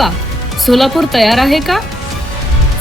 पाठिंबा सोलापूर तयार आहे का?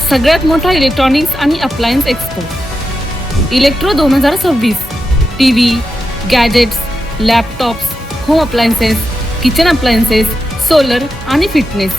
सगळ्यात मोठा इलेक्ट्रॉनिक्स आणि appliance expo Electro 2026 TV, gadgets, laptops, home appliances, kitchen appliances, solar आणि फिटनेस,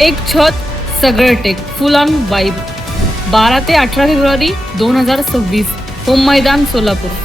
एक छत, सगळं टेक, फुल ऑन वाइब. 12 ते 18 फेब्रुवारी 2026 होम मैदान सोलापूर.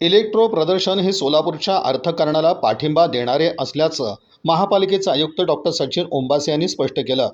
इलेक्ट्रो प्रदर्शन हे सोलापूरच्या अर्थकारणाला पाठिंबा देणारे असल्याचं महापालिकेचे आयुक्त डॉक्टर सचिन ओंबासे यांनी स्पष्ट केलं.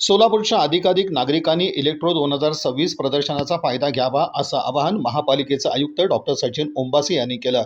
सोलापूरच्या अधिकाधिक नागरिकांनी इलेक्ट्रो 2026 प्रदर्शनाचा फायदा घ्यावा असं आवाहन महापालिकेचे आयुक्त डॉक्टर सचिन ओंबासे यांनी केलं.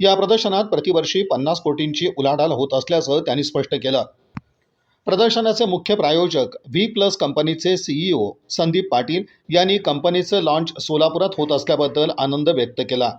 या प्रदर्शनात प्रतिवर्षी 50 कोटींची उलाढाल होत असल्याचं त्यांनी स्पष्ट केलं. प्रदर्शनाचे मुख्य प्रायोजक V+ कंपनीचे CEO संदीप पाटील यांनी कंपनीचं लॉन्च सोलापुरात होत असल्याबद्दल आनंद व्यक्त केला.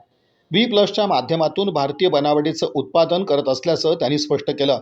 V+च्या माध्यमातून भारतीय बनावटीचं उत्पादन करत असल्याचं त्यांनी स्पष्ट केलं.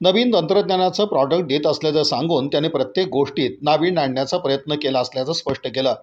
नवीन तंत्रज्ञानाचं प्रॉडक्ट देत असल्याचं सांगून त्यांनी प्रत्येक गोष्टीत नाविन्य आणण्याचा प्रयत्न केला असल्याचं स्पष्ट केलं.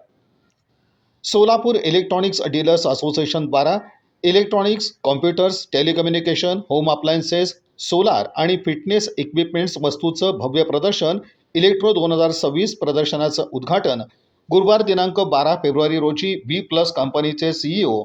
सोलापूर इलेक्ट्रॉनिक्स डीलर्स असोसिएशनद्वारा electronics, computers, telecommunication, home appliances, solar आणि फिटनेस इक्विपमेंट्स वस्तूचं भव्य प्रदर्शन इलेक्ट्रो 2026 प्रदर्शनाचं उद्घाटन गुरुवार दिनांक 12 फेब्रुवारी रोजी V+ कंपनीचे CEO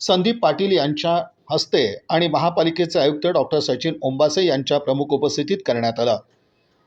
संदीप पाटील यांच्या हस्ते आणि महापालिकेचे आयुक्त डॉक्टर सचिन ओंबासे यांच्या प्रमुख उपस्थितीत करण्यात आलं.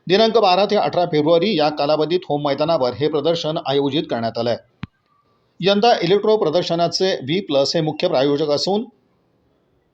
दिनांक 12 ते 18 फेब्रुवारी या कालावधीत होम मैदानावर हे प्रदर्शन आयोजित करण्यात आलं. यंदा इलेक्ट्रो प्रदर्शनाचे V+ हे मुख्य प्रायोजक असून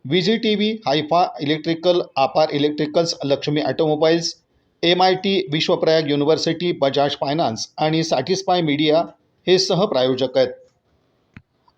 VGTV, Haifa electrical, Apar electricals, Laxmi automobiles, MIT, Vishwaprayag university, Bajaj finance आणि सॅटिस्फाय मीडिया हे सहप्रायोजक आहेत.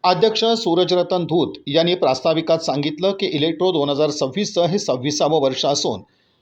अध्यक्ष सूरजरतन धूत यांनी प्रास्ताविकात सांगितलं की इलेक्ट्रो 2026चं हे 26वे वर्ष असून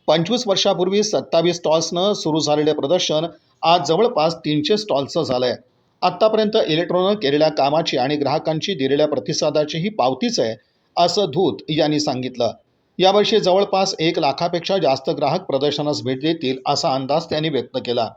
25 वर्षापूर्वी 27 स्टॉल्सनं सुरू झालेले प्रदर्शन आज जवळपास 300 स्टॉल्सचं झालं आहे. आत्तापर्यंत इलेक्ट्रोनं केलेल्या कामाची आणि ग्राहकांची दिलेल्या प्रतिसादाची ही पावतीच आहे असं धूत यांनी सांगितलं. यावर्षी जवळपास 1 लाखापेक्षा जास्त ग्राहक प्रदर्शनास भेट देतील असा अंदाज त्यांनी व्यक्त केला.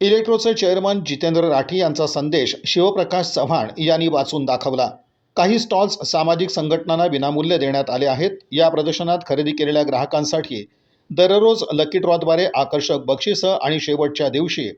इलेक्ट्रोचे चेअरमन जितेंद्र राठी यांचा संदेश शिवप्रकाश चव्हाण यांनी वाचून दाखवला. काही स्टॉल्स सामाजिक संघटनांना विनामूल्य देण्यात आले आहेत. या प्रदर्शनात खरेदी केलेल्या ग्राहकांसाठी दररोज लकी ड्रॉद्वारे आकर्षक बक्षिसं आणि शेवटच्या दिवशी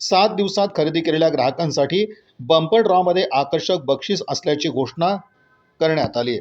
7 दिवसात खरेदी केलेल्या ग्राहकांसाठी बंपर ड्रॉमध्ये आकर्षक बक्षीस असल्याची घोषणा करण्यात आली.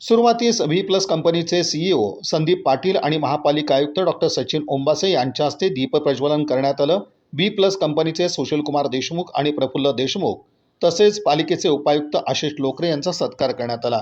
सुरुवातीस V+ कंपनीचे CEO संदीप पाटील आणि महापालिका आयुक्त डॉक्टर सचिन ओंबासे यांच्या हस्ते दीप प्रज्वलन करण्यात आलं. V+ कंपनीचे सुशीलकुमार देशमुख आणि प्रफुल्ल देशमुख तसेच पालिकेचे उपायुक्त आशिष लोकरे यांचा सत्कार करण्यात आला.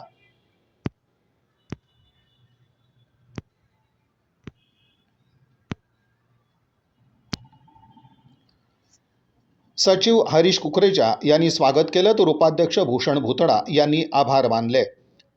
सचिव हरीश कुकरेजा यांनी स्वागत केलं तर उपाध्यक्ष भूषण भुतडा यांनी आभार मानले.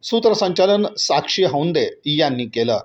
सूत्रसंचालन साक्षी हौंदे यांनी केलं.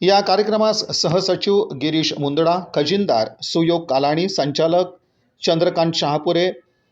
या कार्यक्रमास सहसचिव गिरीश मुंदडा, खजिनदार सुयोग कालाणी, संचालक चंद्रकांत शहापुरे,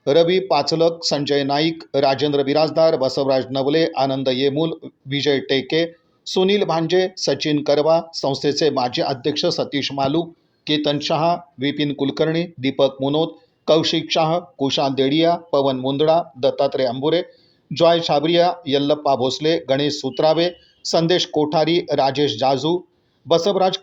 रवी पाचलक, संजय नाईक, राजेंद्र बिराजदार, बसवराज नवले, आनंद येमूल, विजय टेके, सुनील भांजे, सचिन करवा, संस्थेचे माजी अध्यक्ष सतीश मालू, केतन शहा, विपिन कुलकर्णी, दीपक मुनोत, कौशिक शाह, कुशाल देडिया, पवन मुंदडा, दत्तात्रय अंबुरे, जॉय छाबरिया, यल्लप्पा भोसले, गणेश सुत्रावे, संदेश कोठारी, राजेश जाजू, बसवराज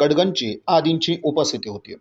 कडगंची आदींची उपस्थिती होती.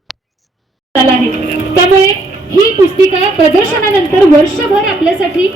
त्यामुळे ही पुस्तिका प्रदर्शनानंतर वर्षभर आपल्यासाठी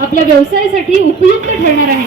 आपल्या व्यवसायासाठी उपयुक्त ठरणार आहे.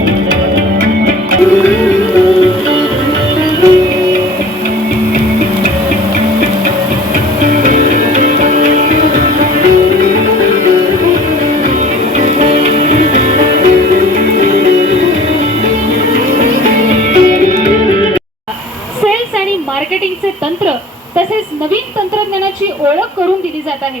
मार्केटिंगचे तंत्र तसेच नवीन तंत्रज्ञानाची ओळख करून दिली जात आहे.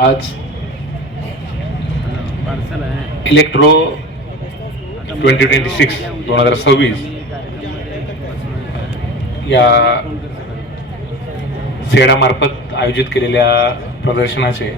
आज इलेक्ट्रो 2026 या सेडामार्फत आयोजित केलेल्या प्रदर्शनाचे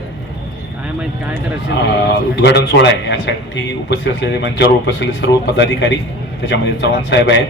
काय माहित काय तर असेल. उद्घाटन सोहळा आहे यासाठी उपस्थित असलेले मंचावर उपस्थित सर्व पदाधिकारी, त्याच्यामध्ये चव्हाण साहेब आहेत,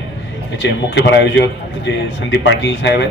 याचे मुख्य प्रायोजक जे संदीप पाटील साहेब आहेत,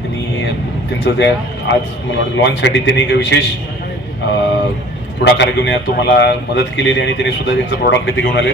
त्यांनी त्यांचं त्या आज मला वाटतं लॉन्चसाठी त्यांनी एक विशेष पुढाकार घेऊन यात तुम्हाला मदत केलेली आणि त्यांनी सुद्धा त्यांचं प्रॉडक्ट इथे घेऊन आले.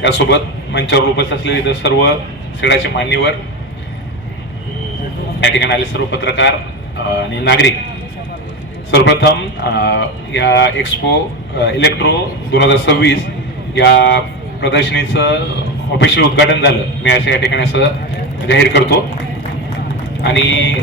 त्यासोबत मंचावर उपस्थित असलेले इतर सर्व सेडाचे मान्यवर, या ठिकाणी आले सर्व पत्रकार आणि नागरिक. सर्वप्रथम या एक्सपो इलेक्ट्रो 2026 या प्रदर्शनीचं ऑफिशियल उद्घाटन झालं, मी असं या ठिकाणी असं जाहीर करतो. आणि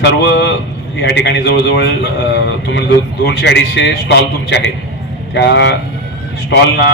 सर्व या ठिकाणी जवळजवळ तुम्हाला 200-250 स्टॉल तुमचे आहेत. त्या स्टॉलना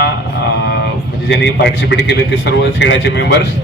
म्हणजे ज्यांनी पार्टिसिपेट केले ते सर्व सेडाचे मेंबर्स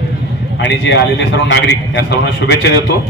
आणि जे आलेले सर्व नागरिक या सर्वांना शुभेच्छा देतो.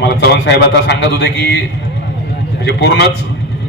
मला चव्हाण साहेब आता सांगत होते की म्हणजे पूर्णच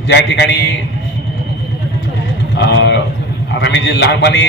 ज्या ठिकाणी आता मी जे लहानपणी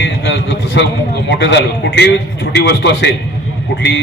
जसं मोठं झालो, कुठलीही छोटी वस्तू असेल, कुठली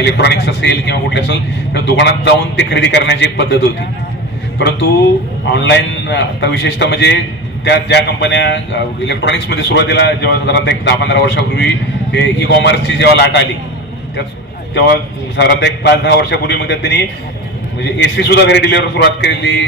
इलेक्ट्रॉनिक्स असेल किंवा कुठली असेल तर दुकानात जाऊन ते खरेदी करण्याची एक पद्धत होती. परंतु ऑनलाईन आता विशेषतः म्हणजे त्या ज्या कंपन्या इलेक्ट्रॉनिक्समध्ये सुरुवातीला जेव्हा साधारणतः एक 10-15 वर्षापूर्वी ते ई कॉमर्सची जेव्हा लाट आली, तेव्हा साधारणतः एक 5-10 वर्षापूर्वी मग त्यात त्यांनी म्हणजे AC सुद्धा घरी डिलिव्हरी सुरुवात केली,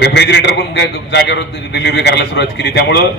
रेफ्रिजरेटर पण जागेवर डिलिव्हरी करायला सुरुवात केली. त्यामुळं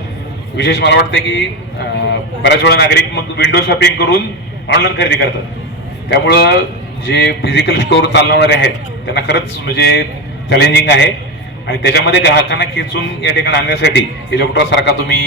विशेष मला वाटतं की बऱ्याच वेळा नागरिक मग विंडो शॉपिंग करून ऑनलाईन खरेदी करतात. त्यामुळं जे फिजिकल स्टोअर चालवणारे आहेत त्यांना खरंच म्हणजे चॅलेंजिंग आहे. आणि त्याच्यामध्ये ग्राहकांना खेचून या ठिकाणी आणण्यासाठी इलेक्ट्रोसारखा तुम्ही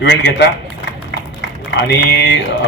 इव्हेंट घेता. आणि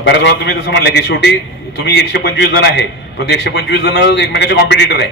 बऱ्याच वेळा तुम्ही तसं म्हणलं की शेवटी तुम्ही 125 जण आहे, पण 125 जण एकमेकाचे कॉम्पिटिटर आहे.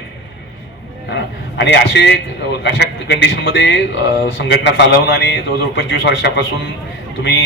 आणि अशा कंडिशनमध्ये संघटना चालवणं आणि जवळजवळ 25 वर्षापासून तुम्ही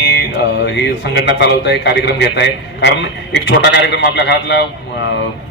ही संघटना चालवताय, कार्यक्रम घेताय. कारण एक छोटा कार्यक्रम आपल्या घरातला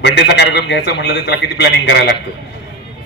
बड्डेचा कार्यक्रम घ्यायचा म्हटलं तर त्याला किती प्लॅनिंग करायला लागतं,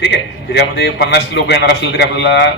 ठीक आहे. त्याच्यामध्ये 50 लोक येणार असले तरी आपल्याला,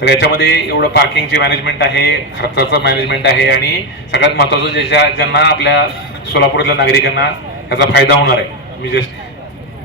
तर याच्यामध्ये एवढं पार्किंगची मॅनेजमेंट आहे, खर्चाचं मॅनेजमेंट आहे आणि सगळ्यात महत्त्वाचं ज्यांना आपल्या सोलापूरातल्या नागरिकांना याचा फायदा होणार आहे. मी जस्ट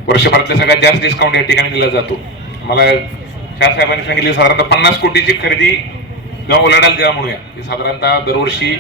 वर्षभरातल्या सगळ्यात जास्त डिस्काउंट या ठिकाणी दिला जातो. मला शाह साहेबांनी सांगितले साधारणतः 50 कोटीची खरेदी किंवा उलाढाल जेव्हा म्हणूया ही साधारणतः दरवर्षी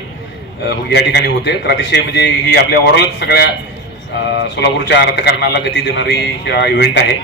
या ठिकाणी होते. तर अतिशय म्हणजे ही आपल्या ओव्हरऑलच सगळ्या सोलापूरच्या अर्थकारणाला गती देणारी हा इव्हेंट आहे.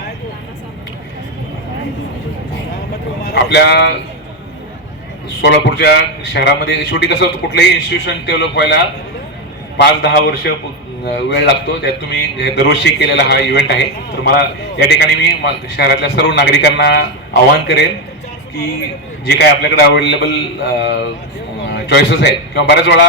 आपल्या सोलापूरच्या शहरामध्ये शेवटी कसं होतं, कुठलंही इन्स्टिट्यूशन डेव्हलप व्हायला 5-10 वर्ष वेळ लागतो. त्यात तुम्ही दरवर्षी केलेला हा इव्हेंट आहे. तर मला या ठिकाणी मी शहरातल्या सर्व नागरिकांना आवाहन करेन की जे काय आपल्याकडे अवेलेबल चॉईसेस आहेत, किंवा बऱ्याच वेळा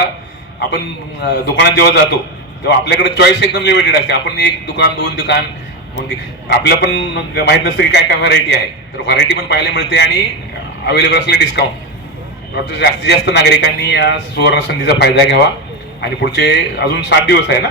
आपण दुकानात जेव्हा जातो तेव्हा आपल्याकडे चॉईस एकदम लिमिटेड असते. आपण 1 दुकान 2 दुकान, मग आपलं पण माहीत नसतं की काय काय व्हरायटी आहे. तर व्हरायटी पण पाहायला मिळते आणि अवेलेबल असलेले डिस्काउंट. जास्तीत जास्त नागरिकांनी या सुवर्ण संधीचा फायदा घ्यावा. आणि पुढचे अजून 7 दिवस आहे ना,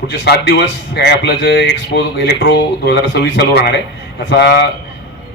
पुढचे 7 दिवस हे आपलं जे एक्सपो इलेक्ट्रो 2026 चालू राहणार आहे, याचा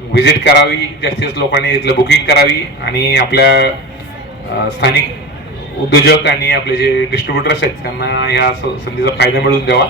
व्हिजिट करावी, जास्तीत जास्त लोकांनी इथलं बुकिंग करावी आणि आपल्या स्थानिक उद्योजक आणि आपले जे डिस्ट्रीब्युटर्स आहेत त्यांना या संधीचा फायदा मिळवून द्यावा.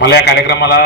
मला या कार्यक्रमाला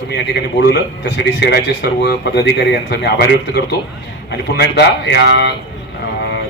तुम्ही या ठिकाणी बोलवलं त्यासाठी सेडाचे सर्व पदाधिकारी यांचा मी आभार व्यक्त करतो. आणि पुन्हा एकदा या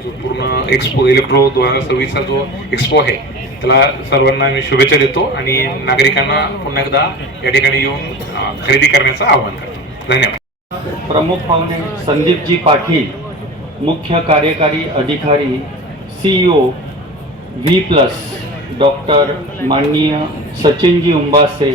जो पूर्ण एक्सपो इलेक्ट्रो 2026चा जो एक्सपो आहे त्याला सर्वांना मी शुभेच्छा देतो आणि नागरिकांना पुन्हा एकदा या ठिकाणी येऊन खरेदी करण्याचं आवाहन करतो. धन्यवाद. प्रमुख पाहुणे संदीपजी पाटील, मुख्य कार्यकारी अधिकारी CEO V+, डॉक्टर माननीय सचिनजी उंबासे,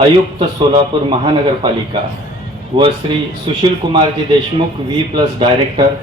आयुक्त सोलापूर महानगरपालिका व श्री सुशील कुमारजी देशमुख V+ डायरेक्टर,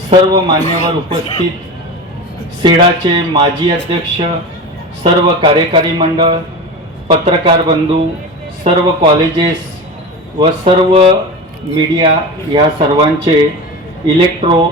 सर्व मान्यवर उपस्थित, सेडाचे माजी अध्यक्ष, सर्व कार्यकारी मंडळ, पत्रकार बंधू, सर्व कॉलेजेस व सर्व मीडिया, या सर्वांचे इलेक्ट्रो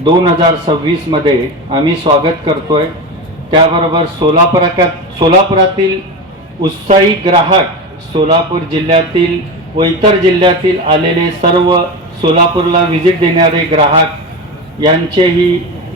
2026 मध्ये आम्ही स्वागत करतोय. त्याबरोबर सोलापुरातील उत्साही ग्राहक, सोलापूर जिल्ह्यातील व इतर जिल्ह्यातील आलेले सर्व सोलापूरला व्हिजिट देणारे ग्राहक यांचेही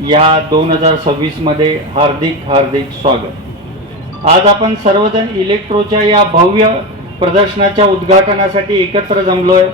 या 2026 मध्ये हार्दिक हार्दिक स्वागत. आज आपण सर्वजण इलेक्ट्रोच्या या भव्य प्रदर्शनाच्या उद्घाटनासाठी एकत्र जमलोय.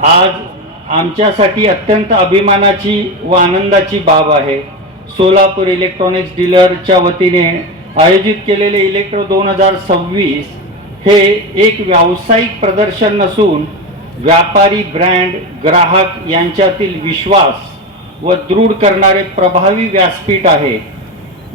आज आमच्यासाठी अत्यंत अभिमानाची व आनंदाची बाब आहे. सोलापूर इलेक्ट्रॉनिक्स डीलरच्या वतीने आयोजित केलेले इलेक्ट्रो 2026 हे एक व्यावसायिक प्रदर्शन नसून व्यापारी, ब्रँड, ग्राहक यांच्यातील विश्वास व दृढ करणारे प्रभावी व्यासपीठ आहे.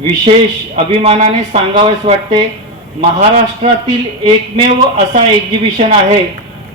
विशेष अभिमानाने सांगावेच वाटते, महाराष्ट्रातील एकमेव असा एक्झिबिशन आहे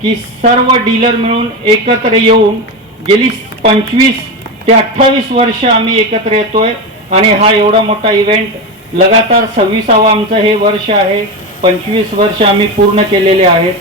की सर्व डीलर मिळून एकत्र येऊन गेली 25 ते 28 वर्ष आम्ही एकत्र येतोय आणि हा एवढा मोठा इव्हेंट लगातार 26वा आमचं हे वर्ष आहे. 25 वर्ष आम्ही पूर्ण केलेले आहेत.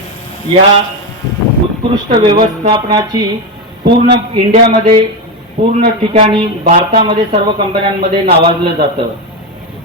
या उत्कृष्ट व्यवस्थापनाची पूर्ण इंडियामध्ये, पूर्ण ठिकाणी, भारतामध्ये सर्व कंपन्यांमध्ये नावाजलं जातं.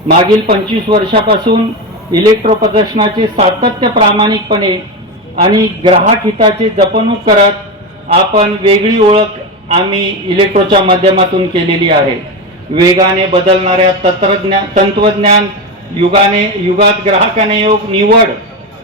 मागील 25 वर्षापासून इलेक्ट्रो प्रदर्शनाचे सातत्य प्रामाणिकपणे आणि ग्राहक हिताचे जपणूक करत आपण वेगळी ओळख आम्ही इलेक्ट्रोच्या माध्यमातून केलेली आहे. वेगाने बदलणाऱ्या तंत्रज्ञान युगात ग्राहकाने निवड,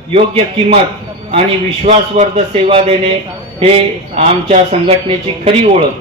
योग्य किंमत आणि विश्वासवर्धक सेवा देणे हे आमच्या संघटनेची खरी ओळख.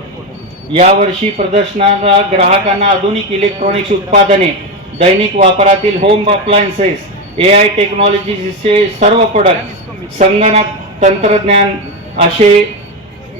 यावर्षी प्रदर्शनाला ग्राहकांना आधुनिक इलेक्ट्रॉनिक्स उत्पादने, दैनिक वापरातील होम अप्लायन्सेस, AI टेक्नॉलॉजीचे सर्व प्रोडक्ट, संगणक तंत्रज्ञान असे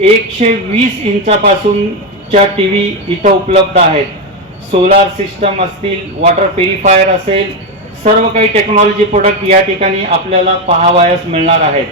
120 इंचापासूनच्या TV इथं उपलब्ध आहेत. सोलार सिस्टम असतील, वॉटर प्युरिफायर असेल, सर्व काही टेक्नॉलॉजी प्रोडक्ट या ठिकाणी आपल्याला पाहावयास मिळणार आहेत.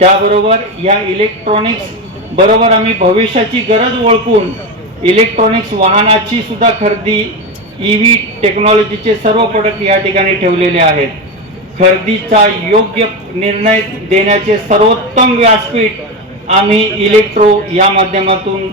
त्याबरोबर या इलेक्ट्रॉनिक्स बरोबर आम्ही भविष्याची गरज ओळखून इलेक्ट्रॉनिक्स वाहनाची सुद्धा खरेदी, EV टेक्नॉलॉजीचे सर्व प्रोडक्ट या ठिकाणी ठेवलेले आहेत. खरेदीचा योग्य निर्णय देण्याचे सर्वोत्तम व्यासपीठ आम्ही इलेक्ट्रो या माध्यमातून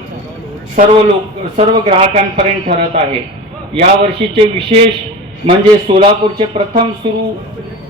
सर्व ग्राहकांपर्यंत ठरत आहे. यावर्षीचे विशेष म्हणजे सोलापूरचे प्रथम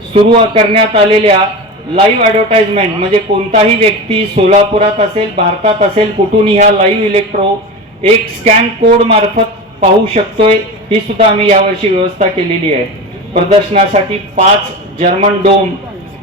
सुरू करण्यात आलेल्या लाईव्ह ॲडव्हर्टाइजमेंट, म्हणजे कोणताही व्यक्ती सोलापुरात असेल, भारतात असेल, कुठूनही ह्या लाईव्ह इलेक्ट्रो एक स्कॅन कोड मार्फत पाहू शकतोय. ही सुद्धा आम्ही यावर्षी व्यवस्था केलेली आहे. प्रदर्शनासाठी 5 जर्मन डोम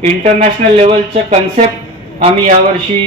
इंटरनॅशनल लेवलचं कन्सेप्ट आम्ही यावर्षी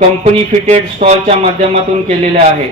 कंपनी फिटेड स्टॉलच्या माध्यमातून केलेल्या आहे.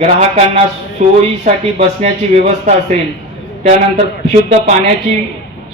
ग्राहकांना सोयीसाठी बसण्याची व्यवस्था असेल, त्यानंतर शुद्ध पाण्याची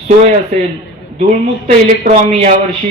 सोय असेल, धूळमुक्त इलेक्ट्रो आम्ही यावर्षी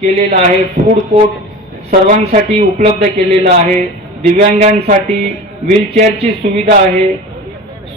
केलेला आहे. फूड कोर्ट सर्वांसाठी उपलब्ध केलेलं आहे. दिव्यांगांसाठी व्हीलचेअरची सुविधा आहे.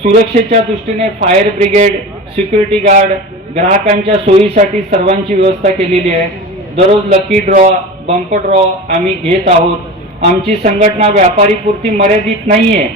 सुरक्षेच्या दृष्टीने फायर ब्रिगेड, सिक्युरिटी गार्ड, ग्राहकांच्या सोयीसाठी सर्वांची व्यवस्था केलेली आहे. दररोज लकी ड्रॉ, बंपर ड्रॉ आम्ही घेत आहोत. आमची संघटना व्यापारीपुरती मर्यादित नाही आहे.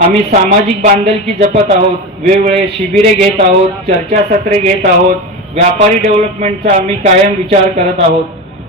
आम्ही सामाजिक बांधिलकी जपत आहोत. वेगवेगळे शिबिरे घेत आहोत, चर्चासत्रे घेत आहोत. व्यापारी डेव्हलपमेंटचा आम्ही कायम विचार करत आहोत.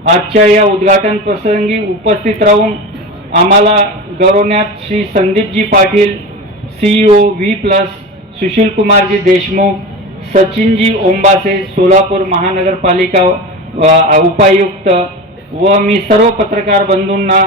आजच्या या उद्घाटन प्रसंगी उपस्थित राहून आम्हाला गौरवण्यात श्री संदीपजी पाटील, CEO V+, सुशील कुमारजी देशमुख, सचिनजी ओंबासे, सोलापूर महानगरपालिका उपायुक्त व मी सर्व पत्रकार बंधूंना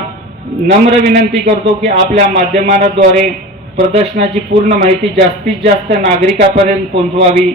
नम्र विनंती करतो की आपल्या माध्यमाद्वारे प्रदर्शनाची पूर्ण माहिती जास्तीत जास्त नागरिकांपर्यंत पोहोचवावी.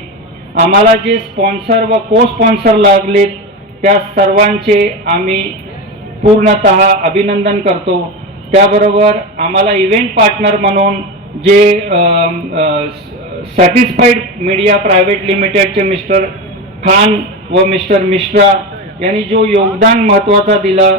आम्हाला जे स्पॉन्सर व को स्पॉन्सर लागलेत त्या सर्वांचे आम्ही पूर्णतः अभिनंदन करतो. त्याबरोबर आम्हाला इव्हेंट पार्टनर म्हणून जे सॅटिस्फाईड मीडिया प्रायव्हेट लिमिटेडचे मिस्टर खान व मिस्टर मिश्रा यांनी जो योगदान महत्त्वाचा दिला,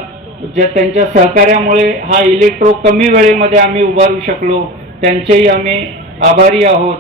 ज्या त्यांच्या सहकार्यामुळे हा इलेक्ट्रो कमी वेळेमध्ये आम्ही उभारू शकलो, त्यांचेही आम्ही आभारी आहोत.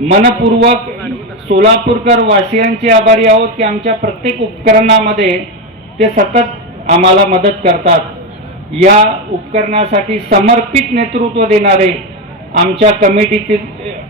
मनपूर्वक सोलापूरकर वासियांचे आभारी आहोत की आमच्या प्रत्येक उपकरणामध्ये ते सतत आम्हाला मदत करतात. या उपकरणासाठी समर्पित नेतृत्व देणारे आमच्या कमिटीतील,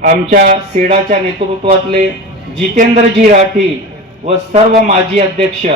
आमच्या सेडाच्या नेतृत्वातले जितेंद्रजी राठी व सर्व माजी अध्यक्ष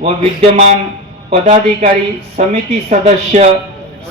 व विद्यमान पदाधिकारी, समिती सदस्य,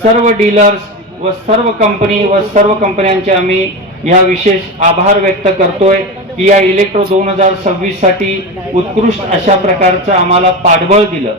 सर्व डीलर्स व सर्व कंपनी व सर्व कंपन्यांचे आम्ही या विशेष आभार व्यक्त करतोय की या इलेक्ट्रो 2026 साठी उत्कृष्ट अशा प्रकारचं आम्हाला पाठबळ दिलं.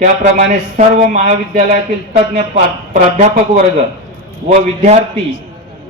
त्याप्रमाणे सर्व महाविद्यालयातील तज्ज्ञ प्राध्यापक वर्ग व विद्यार्थी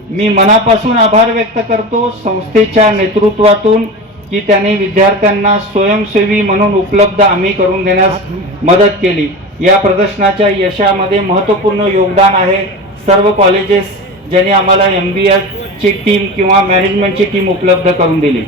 मी मनापासून आभार व्यक्त करतो. संस्थेच्या नेतृत्वातून की त्याने विद्यार्थ्यांना स्वयंसेवी म्हणून उपलब्ध आम्ही करून देण्यास मदत केली. या प्रदर्शनाच्या यशामध्ये महत्त्वपूर्ण योगदान आहे सर्व कॉलेजेस ज्यांनी आम्हाला MBAची टीम किंवा मॅनेजमेंटची टीम उपलब्ध करून दिली.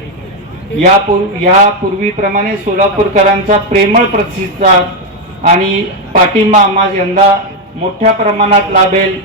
यापूर्वीप्रमाणे सोलापूरकरांचा प्रेमळ प्रतिसाद आणि पाठिंबा आम्हाला यंदा मोठ्या प्रमाणात लाभेल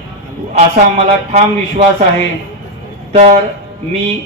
असा आम्हाला ठाम विश्वास आहे. तर मी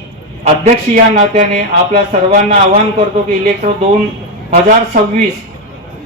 अध्यक्ष या नात्याने आपल्या सर्वांना आवाहन करतो की इलेक्ट्रो 2026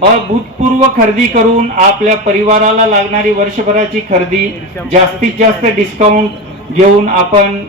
अभूतपूर्व खरेदी करून आपल्या परिवाराला लागणारी वर्षभराची खरेदी जास्तीत जास्त डिस्काउंट घेऊन आपण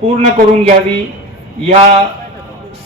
पूर्ण करून घ्यावी. या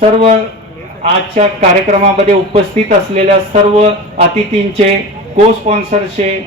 सर्व आजच्या कार्यक्रमामध्ये उपस्थित असलेल्या सर्व अतिथींचे, को स्पॉन्सरचे,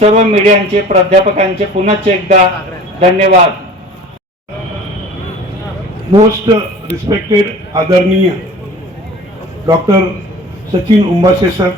सर्व मीडियांचे, प्राध्यापकांचे पुनश्च एकदा धन्यवाद. मोस्ट रिस्पेक्टेड आदरणीय doctor Sachin Umbase sir,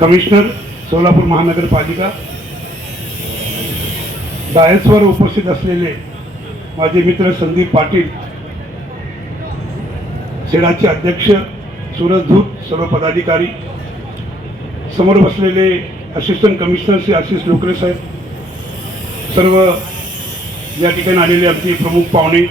commissioner Solapur महानगरपालिका, डायसवर उपस्थित असलेले माझे मित्र संदीप पाटील, सेडाचे अध्यक्ष सूरज धूत, सर्व पदाधिकारी, समोर बसलेले असिस्टंट कमिशनर श्री आशिष लोकरे साहेब, सर्व या ठिकाणी आलेले आमचे प्रमुख पाहुणे,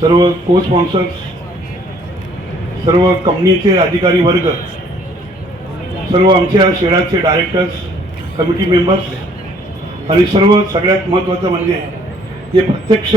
सर्व को स्पॉन्सर्स, सर्व कंपनीचे अधिकारी वर्ग, सर्व आमच्या शेडाचे डायरेक्टर्स, कमिटी मेंबर्स आणि सर्व सगळ्यात महत्त्वाचं म्हणजे जे प्रत्यक्ष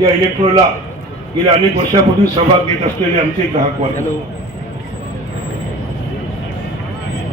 या इलेक्ट्रोला गेल्या अनेक वर्षापासून सहभाग घेत असलेले आमचे ग्राहक वर्ग.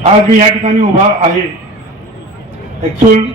आज मी या ठिकाणी उभा आहे. ॲक्च्युअल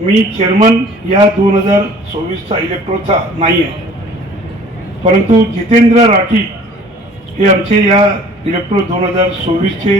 मी चेअरमन या 2024चा इलेक्ट्रोचा नाही आहे, परंतु जितेंद्र राठी हे आमचे या इलेक्ट्रो 2024चे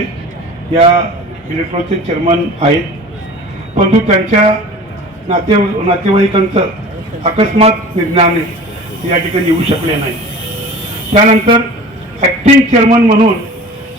या इलेक्ट्रोचे चेअरमन आहेत. परंतु त्यांच्या नातेवाईकांचं अकस्मात निर्णयाने या ठिकाणी येऊ शकले नाही. त्यानंतर ॲक्टिंग चेअरमन म्हणून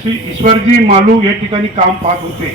श्री ईश्वरजी मालू या ठिकाणी काम पाहत होते,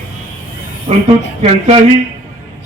परंतु त्यांचाही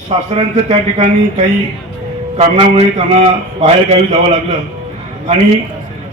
सासऱ्यांचं त्या ठिकाणी काही कारणामुळे त्यांना बाहेरगावी जावं लागलं आणि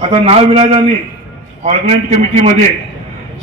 आता नाविलाजाने ऑर्गनाईज कमिटीमध्ये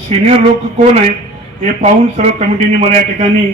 सिनियर लोक कोण आहेत हे पाहून सर्व कमिटीने मला या ठिकाणी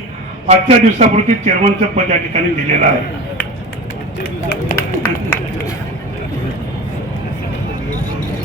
आजच्या दिवसापुरती चेअरमनचं पद या ठिकाणी दिलेलं आहे.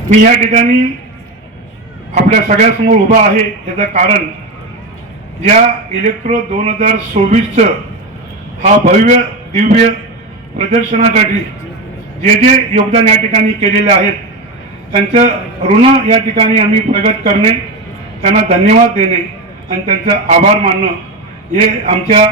मी या ठिकाणी आपल्या सगळ्यासमोर उभा आहे याचं कारण या इलेक्ट्रो 2024चं हा भव्य दिव्य प्रदर्शनासाठी जे जे योगदान या ठिकाणी केलेले आहेत त्यांचं ऋण या ठिकाणी आम्ही प्रगट करणे, त्यांना धन्यवाद देणे आणि त्यांचं आभार मानणं हे आमच्या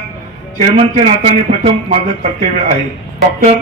चेअरमनच्या नात्याने प्रथम माझं कर्तव्य आहे. डॉक्टर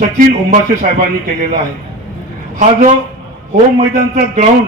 सचिन उंबासे साहेबांनी केलेला आहे. हा जो होम मैदानचा ग्राउंड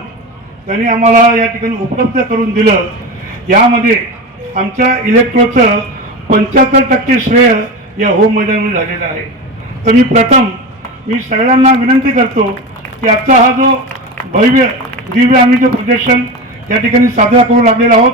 त्यांनी आम्हाला या ठिकाणी उपलब्ध करून दिलं, यामध्ये आमच्या इलेक्ट्रोचं 75% श्रेय या होम मैदानामध्ये झालेलं आहे. तर मी सगळ्यांना विनंती करतो की आजचा हा जो भव्य दिव्य आम्ही जो प्रदर्शन या ठिकाणी साजरा करू लागलेलो आहोत,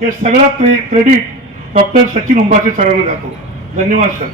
हे सगळं क्रेडिट डॉक्टर सचिन उंबासे सरांना जातो. धन्यवाद सर.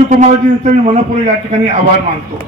कुमारजींचं मी मनपूर्वक या ठिकाणी आभार मानतो.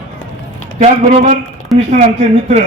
त्याचबरोबर कमिशनर आमचे मित्र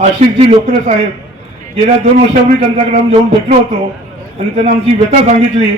आशिषजी लोकरे साहेब, गेल्या 2 वर्षापूर्वी त्यांच्याकडे आम्ही जाऊन भेटलो होतो आणि त्यांना आमची व्यथा सांगितली,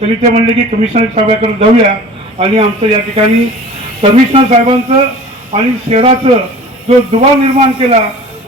तरी ते म्हणले की कमिशनर साहेबांकडे जाऊया आणि आमचं या ठिकाणी कमिशनर साहेबांचं आणि शेडाचं जो दुवा निर्माण केला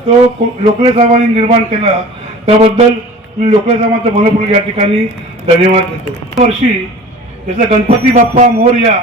तो लोकरे साहेबांनी निर्माण केला, त्याबद्दल मी लोकरे साहेबांचं मनपूर्वक या ठिकाणी धन्यवाद देतो. वर्षी जसं गणपती बाप्पा मोरया,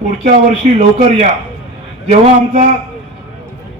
पुढच्या वर्षी लवकर या. जेव्हा आमचा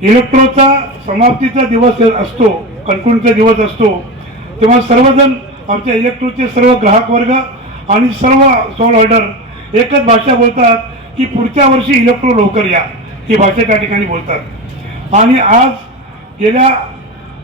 इलेक्ट्रोचा समाप्तीचा दिवस असतो, कन्क्लूजनचा दिवस असतो, तेव्हा सर्वजण आमच्या इलेक्ट्रोचे सर्व ग्राहक वर्ग आणि सर्व स्टॉल होल्डर एकच भाषा बोलतात की पुढच्या वर्षी इलेक्ट्रो लवकर या, ही भाषा त्या ठिकाणी बोलतात. आणि आज गेल्या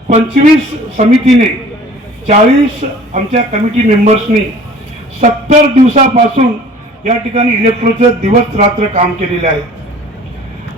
25 समितीने 40 आमच्या कमिटी मेंबर्सनी 70 दिवसापासून या ठिकाणी इलेक्ट्रोचं दिवस रात्र काम केलेले आहे.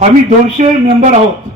आम्ही 200 मेंबर आहोत.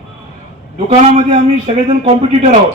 दुकानामध्ये आम्ही सगळेजण कॉम्पिटिटर आहोत.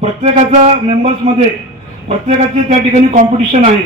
प्रत्येकाचा मेंबर्समध्ये प्रत्येकाचे त्या ठिकाणी कॉम्पिटिशन आहे.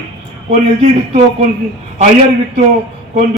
कोण LG विकतो, कोण IR विकतो, कोण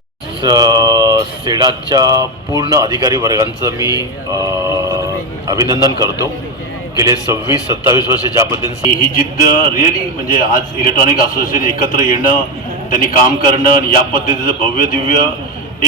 सेडाच्या पूर्ण अधिकारी वर्गांचं मी अभिनंदन करतो. गेले 26-27 वर्ष ज्या पद्धतीने ही जिद्द रिअली म्हणजे आज इलेक्ट्रॉनिक असोसिएशन एकत्र येणं, त्यांनी काम करणं आणि या पद्धतीचं भव्य दिव्य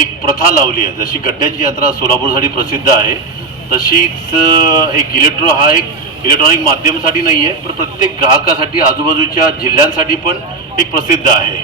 एक प्रथा लावली आहे. जशी गड्ड्याची यात्रा सोलापूरसाठी प्रसिद्ध आहे तशीच एक हा एक इलेक्ट्रॉनिक माध्यमासाठी नाही आहे पण प्रत्येक ग्राहकासाठी आजूबाजूच्या जिल्ह्यांसाठी पण एक प्रसिद्ध आहे.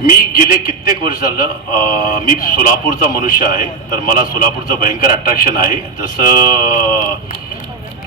मी गेले कित्येक वर्ष झालं मी सोलापूरचा मनुष्य आहे तर मला सोलापूरचं भयंकर अट्रॅक्शन आहे. जसं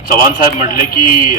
चव्हाण साहेब म्हटले की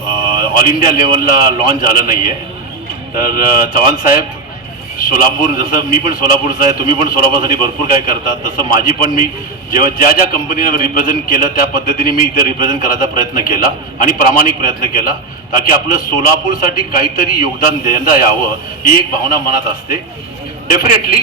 ऑल इंडिया लेवलला लॉन्च झालं नाही आहे तर चव्हाण साहेब सोलापूर, जसं मी पण सोलापूरचा आहे, तुम्ही पण सोलापूरसाठी भरपूर काय करतात, तसं माझी पण मी जेव्हा ज्या कंपनीनं रिप्रेझेंट केलं त्या पद्धतीने मी इथे रिप्रेझेंट करायचा प्रयत्न केला आणि प्रामाणिक प्रयत्न केला ताकी आपलं सोलापूरसाठी काहीतरी योगदान देण्यात यावं ही एक भावना मनात असते. डेफिनेटली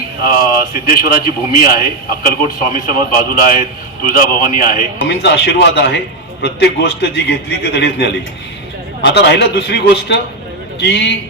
सिद्धेश्वराची भूमी आहे, अक्कलकोट स्वामी समर्थ बाजूला आहेत, तुळजाभवानी आहे, स्वामींचा आशीर्वाद आहे. प्रत्येक गोष्ट जी घेतली ती तडीच नेली. आता राहिलं दुसरी गोष्ट की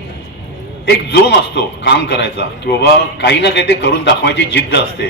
एक जोम असतो काम करायचा की बाबा काही ना काही ते करून दाखवायची जिद्द असते.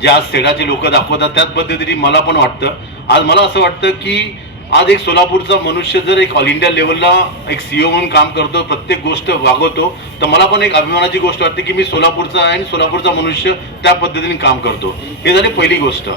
जे आज सेडाचे लोक दाखवतात त्याच पद्धतीने मला पण वाटतं. आज मला असं वाटतं की आज एक सोलापूरचा मनुष्य जर एक ऑल इंडिया लेवलला एक CEO म्हणून काम करतो, प्रत्येक गोष्ट वागवतो, तर मला पण एक अभिमानाची गोष्ट वाटते की मी सोलापूरचा आहे आणि सोलापूरचा मनुष्य त्या पद्धतीने काम करतो. हे झाली पहिली गोष्ट.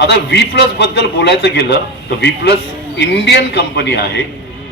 आता V+ बद्दल बोलायचं गेलं तर V+ इंडियन कंपनी आहे,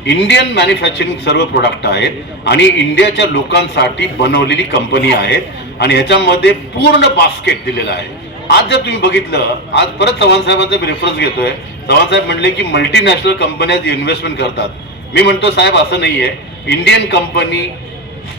इंडियन मॅन्युफॅक्चरिंग सर्व प्रोडक्ट आहेत आणि इंडियाच्या लोकांसाठी बनवलेली कंपनी आहेत आणि ह्याच्यामध्ये पूर्ण बास्केट दिलेलं आहे. आज जर तुम्ही बघितलं, आज परत चव्हाण साहेबांचा मी रेफरन्स घेतोय. चव्हाण साहेब म्हणले की मल्टीनॅशनल कंपन्या इन्व्हेस्टमेंट करतात. मी म्हणतो साहेब असं नाही आहे. इंडियन कंपनी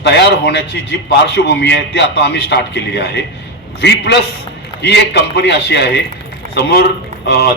तयार होण्याची जी पार्श्वभूमी आहे ती आता आम्ही स्टार्ट केलेली आहे. V+ ही एक कंपनी अशी आहे, समोर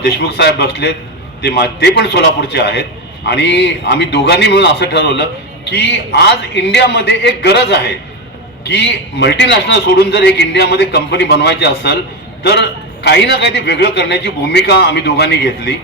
देशमुख साहेब बसलेत, ते पण सोलापूरचे आहेत आणि आम्ही दोघांनी मिळून असं ठरवलं की आज इंडियामध्ये एक गरज आहे की मल्टीनॅशनल सोडून जर एक इंडियामध्ये कंपनी बनवायची असेल तर काही ना काही ते वेगळं करण्याची भूमिका आम्ही दोघांनी घेतली.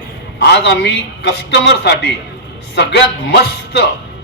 आज आम्ही कस्टमरसाठी सगळ्यात मस्त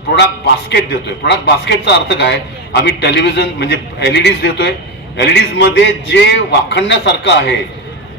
प्रोडक्ट बास्केट देतोय. प्रोडक्ट बास्केटचा अर्थ काय, आम्ही टेलिव्हिजन म्हणजे LEDs देतोय. LEDsमध्ये जे वाखणण्यासारखं आहे,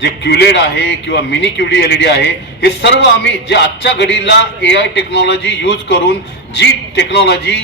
जे QLED आहे किंवा मिनी QD LED आहे, हे सर्व आम्ही जे आजच्या घडीला AI टेक्नॉलॉजी यूज करून जी टेक्नॉलॉजी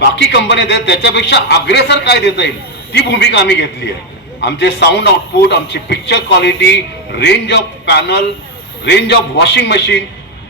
बाकी कंपन्या देतात त्याच्यापेक्षा अग्रेसर काय देता येईल ती भूमिका आम्ही घेतली आहे. आमचे साऊंड आउटपुट, आमची picture quality, range of panel, range of washing machine,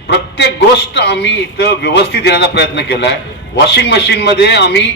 प्रत्येक गोष्ट आम्ही इथं व्यवस्थित देण्याचा प्रयत्न केला आहे. वॉशिंग मशीनमध्ये आम्ही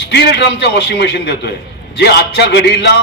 स्टील ड्रमच्या वॉशिंग मशीन देतोय जे आजच्या घडीला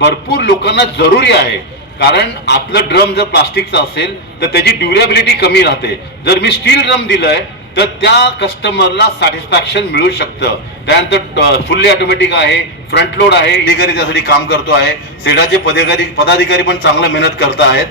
भरपूर लोकांना जरुरी आहे. कारण आतलं ड्रम जर प्लास्टिकचं असेल तर त्याची ड्युरेबिलिटी कमी राहते. जर मी स्टील ड्रम दिलंय तर त्या कस्टमरला सॅटिस्फॅक्शन मिळू शकतं. त्यानंतर फुल्ली ऑटोमॅटिक आहे, फ्रंट लोड आहे, अधिकारी त्यासाठी काम करतो आहे. सेडाचे पदाधिकारी पण चांगलं मेहनत करत आहेत.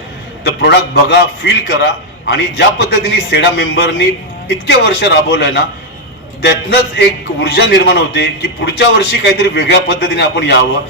तर प्रोडक्ट बघा, फील करा आणि ज्या पद्धतीने सेडा मेंबरनी इतके वर्ष राबवलंय ना त्यातनंच एक ऊर्जा निर्माण होते की पुढच्या वर्षी काहीतरी वेगळ्या पद्धतीने आपण यावं,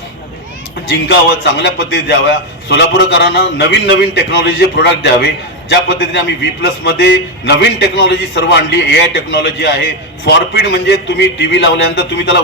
जिंकावं, चांगल्या पद्धतीने द्याव्या, सोलापूरकरांना नवीन नवीन टेक्नॉलॉजीचे प्रोडक्ट द्यावे. ज्या पद्धतीने आम्ही V+ मध्ये नवीन टेक्नॉलॉजी सर्व आणली, AI टेक्नॉलॉजी आहे. फॉरपीड म्हणजे तुम्ही TV लावल्यानंतर तुम्ही त्याला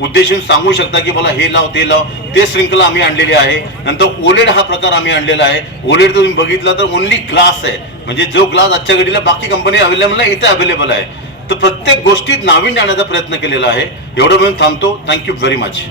उद्देशून सांगू शकता की मला हे लाव ते लाव, ते श्रृंखला आम्ही आणलेली आहे. नंतर OLED हा प्रकार आम्ही आणलेला आहे. OLED तुम्ही बघितला तर ओनली ग्लास आहे, म्हणजे जो ग्लास आजच्या घडीला बाकी कंपनी अवेलेबल नाही इथे अवेलेबल आहे. तर प्रत्येक गोष्टीत नाविन्य आणण्याचा प्रयत्न केलेला आहे. एवढं म्हणून थांबतो. Thank you very much.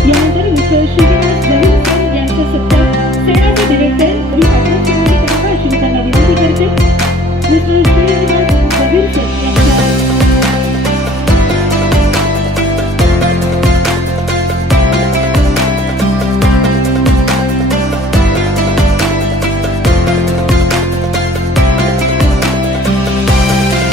यानंतर मिस्टर श्रीनिवास जैन सर यांच्या सत्कार सेडाचे डिरेक्टर त्यांना विनंती करते. मिस्टर